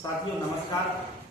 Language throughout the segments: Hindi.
साथियों नमस्कार।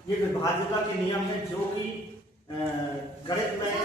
ये विभाज्यता के नियम है जो कि गणित में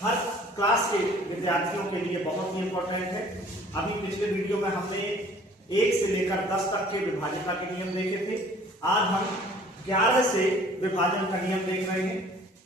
हर क्लास के विद्यार्थियों के लिए बहुत ही इंपॉर्टेंट है। अभी पिछले वीडियो में हमने 1 से लेकर 10 तक के विभाज्यता के नियम देखे थे। आज हम 11 से विभाजन का नियम देख रहे हैं।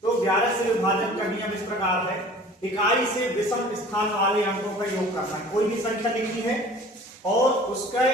तो 11 से विभाजन का नियम इस प्रकार है, इकाई से विषम स्थान वाले अंकों का योग करना है। कोई भी संख्या लिखी है और उसके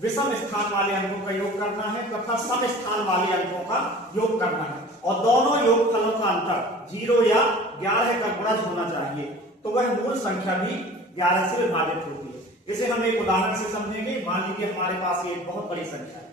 विषम स्थान वाले अंकों का योग करना है तथा सम स्थान वाले अंकों का योग करना है और दोनों योग फलों का अंतर 0 या 11 का गुणज होना चाहिए, तो वह मूल संख्या भी 11 से विभाजित होती है। इसे हम एक उदाहरण से समझेंगे। मान लीजिए हमारे पास ये बहुत बड़ी संख्या है,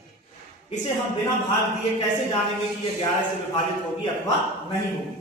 इसे हम बिना भाग दिए कैसे जानेंगे कि ये 11 से विभाजित होगी अथवा नहीं होगी।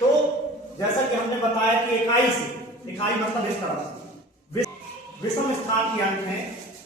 तो जैसा कि हमने बताया कि इकाई मतलब इस तरह से विषम स्थान के अंक है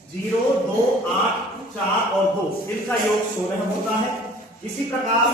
0, 2, 8, 4 और 2, इनका योग 16 होता है। इसी प्रकार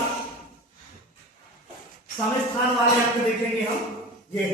सम स्थान वाले अंक देखेंगे हम, ये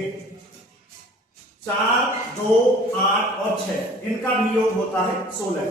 4, 2, 8 और 6, इनका भी योग होता है 16।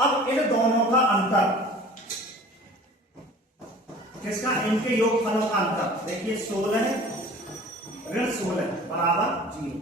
अब इन दोनों का अंतर किसका, इनके योग फलों का अंतर देखिए 16 ऋण 16 बराबर 0।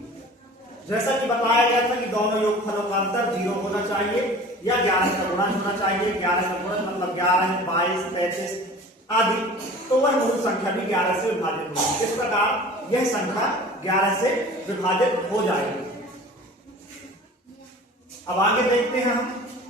जैसा कि बताया गया था कि दोनों योग फलों का अंतर 0 होना चाहिए या 11 का गुणज होना चाहिए। 11 का गुणज मतलब 11, 22, 33 आदि, तो वह मूल संख्या भी 11 से विभाजित होगी। इस प्रकार यह संख्या 11 से विभाजित हो जाएगी। अब आगे देखते हैं हम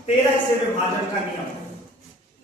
13 से विभाजन का नियम।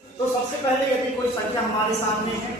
तो सबसे पहले यदि कोई संख्या हमारे सामने है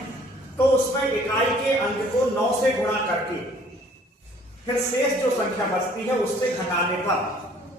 तो उसमें इकाई के अंक को 9 से गुणा करके फिर शेष जो संख्या बचती है उससे घटाने पर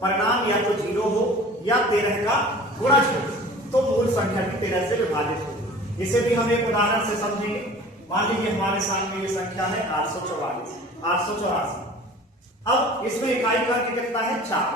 परिणाम या तो 0 हो या 13 का गुणज हो, तो मूल संख्या भी 13 से विभाजित हो। इसे भी हम एक उदाहरण से समझेंगे। मान लीजिए हमारे सामने ये संख्या है 884। अब इसमें इकाई का अंक कितना है 4,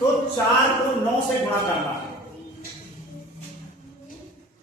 तो 4 को 9 से गुणा करना है,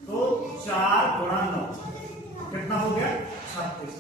तो 4 गुणा 9 कितना हो गया 36।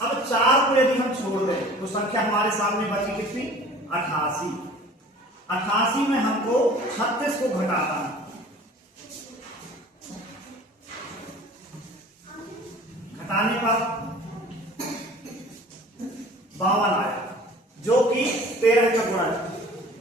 अब 4 को यदि हम छोड़ दें तो संख्या हमारे सामने बची कितनी 88। 88 में हमको 36 को घटाना है, घटाने पर 52 आया जो कि 13 का गुणा है।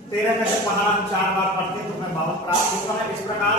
13 का जब पहाड़ हम 4 बार पढ़ते तो हमें 52 प्राप्त होता है। इस प्रकार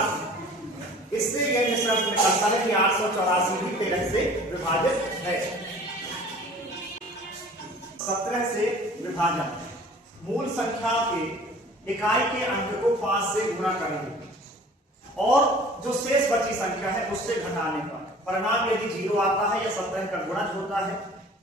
इससे यह निष्कर्ष निकलता है कि 884 भी 13 से विभाजित है। 17 से विभाजन, मूल संख्या के इकाई के अंक को 5 से गुणा करेंगे और जो शेष बची संख्या है उससे घटाने पर परिणाम यदि 0 आता है या 17 का गुणज होता है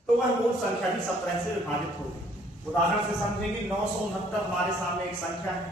तो वह मूल संख्या भी 17 से विभाजित होगी। उदाहरण से समझेंगे 969 हमारे सामने एक संख्या है,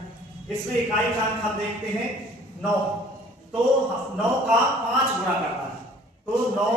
इसमें इकाई का अंक हम देखते हैं 9, तो 9 का 5 गुणा करना है, तो 9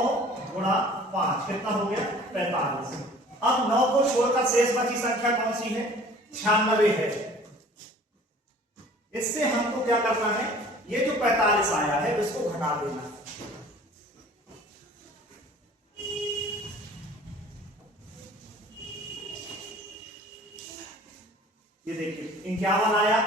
गुणा 5 कितना हो गया 45। अब 9 को छोड़कर शेष बची संख्या कौन सी है 96 है। इससे हमको क्या करना है, ये जो 45 आया है इसको घटा देना है। ये देखिए 51 आया,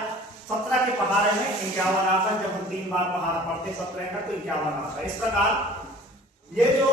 17 के पहाड़े में 51 आता है। जब हम 3 बार पहाड़ पढ़ते 17 का तो 51 आता है। इस प्रकार ये जो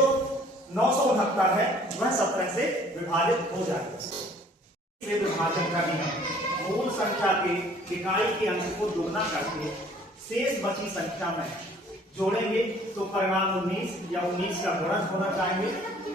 969 है वह 17 से विभाजित हो जाएगा। विभाजन का नियम, मूल संख्या के इकाई के अंक को दुगना करके शेष बची संख्या में जोड़ेंगे तो परिणाम 19 या 19 का गुणज होना चाहिए,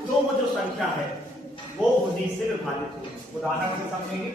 तो वो जो संख्या है वो 19 से विभाजित होगी। उदाहरण से समझेंगे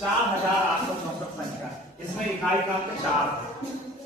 4864 संख्या, इसमें इकाई का अंक 4 है,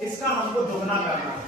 इसका हमको दुगना करना है।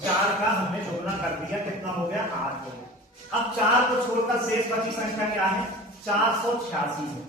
4 का हमने दुगना कर दिया, कितना हो गया 8 हो गया। अब 4 को छोड़कर शेष बची संख्या क्या है 486 है,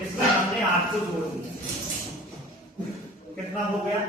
इसमें हमने 8 को जोड़ दिया, कितना हो गया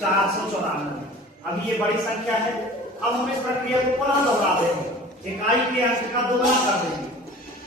494। अभी ये बड़ी संख्या है। अब हम इस प्रक्रिया को पुनः दोहरा देंगे, इकाई के अंक का दोगुना कर देंगे,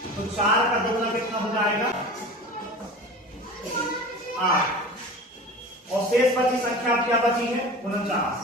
तो 4 का दोगुना कितना हो जाएगा 8 और शेष बची संख्या क्या बची है 49,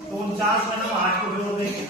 तो 49 में हम 8 को जोड़ देंगे,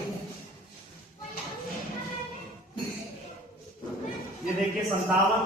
ये देखिए 57।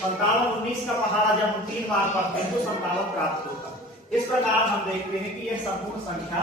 57 19 का पहाड़ा जब हम 3 बार पढ़ते हैं तो 57 प्राप्त होता है। इस प्रकार हम देखते हैं कि यह संपूर्ण संख्या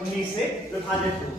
19 से विभाजित हुई।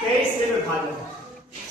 23 से विभाजन,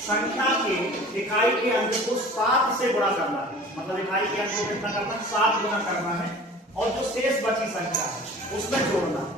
संख्या के इकाई के अंक को 7 से गुणा करना है, मतलब इकाई के अंक को कितना करना है, 7 गुना करना है, और जो शेष बची संख्या है उसमें जोड़ना है।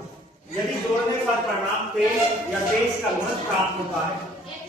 यदि जोड़ने पर परिणाम 23 या 23 का गुणज प्राप्त होता है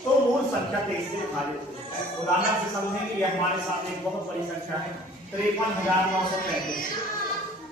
तो मूल संख्या 23 से विभाजित होती है। उदाहरण से समझें कि यह हमारे सामने एक बहुत बड़ी संख्या है 53,935।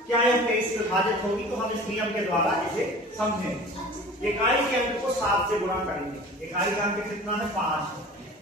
क्या यह 23 से विभाजित होगी? तो हम इस नियम के द्वारा इसे समझेंगे। इकाई के अंक को 7 से गुणा करेंगे। इकाई का अंक कितना है? 5,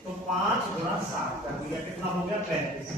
तो 5 गुणा 7 कर दिया, कितना हो गया? 35।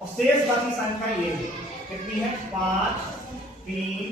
और शेष बची संख्या ये है, कितनी है? 5, 3,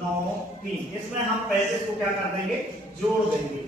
9, 3। इसमें हम 35 को क्या कर देंगे? जोड़ देंगे।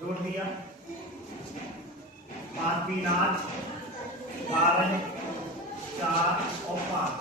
जोड़ दिया, 5, 3, 8, 12, 4 और 5।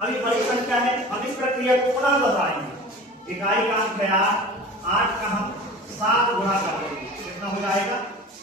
अभी बड़ी संख्या है, हम इस प्रक्रिया को पुनः दोहराएंगे। इकाई का अंक है 8 का हम 7 गुणा कर देंगे, कितना हो जाएगा?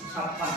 56।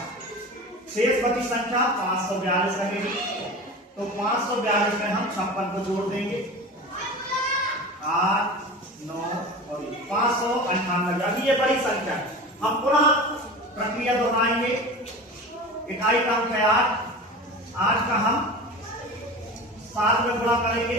शेष बची संख्या 542 रहेगी, तो 542 में हम 56 को जोड़ देंगे। 8, 9 और 598। अभी ये बड़ी संख्या है, हम पुनः प्रक्रिया दोहराएंगे। इकाई का अंक है 8 का हम 7 में गुणा करेंगे,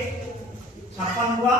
56 हुआ।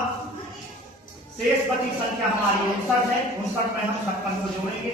शेष बची संख्या हमारी 59 है, 59 में हम 56 को जोड़ेंगे।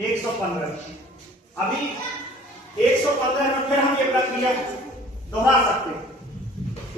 115। अभी 115 में फिर हम ये प्रक्रिया दोहरा सकते हैं।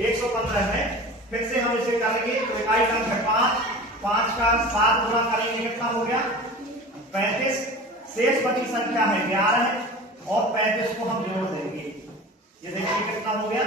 115 में फिर से हम इसे करेंगे, तो इकाई का अंक है 5 का 7 गुणा करेंगे, कितना हो गया? 35। शेष बची संख्या है 11 और 35 को हम जोड़ देंगे, ये देखिए कितना हो गया?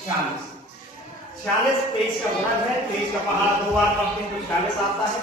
46। 46 23 का गुणज है, 23 का पहाड़ा 2 बार पढ़ते हैं तो 46 आता है।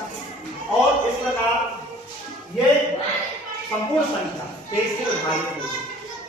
और इस प्रकार ये संपूर्ण संख्या 23 से विभाजित होगी।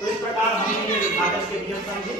तो इस प्रकार हमने ये विभाजन के नियम समझे।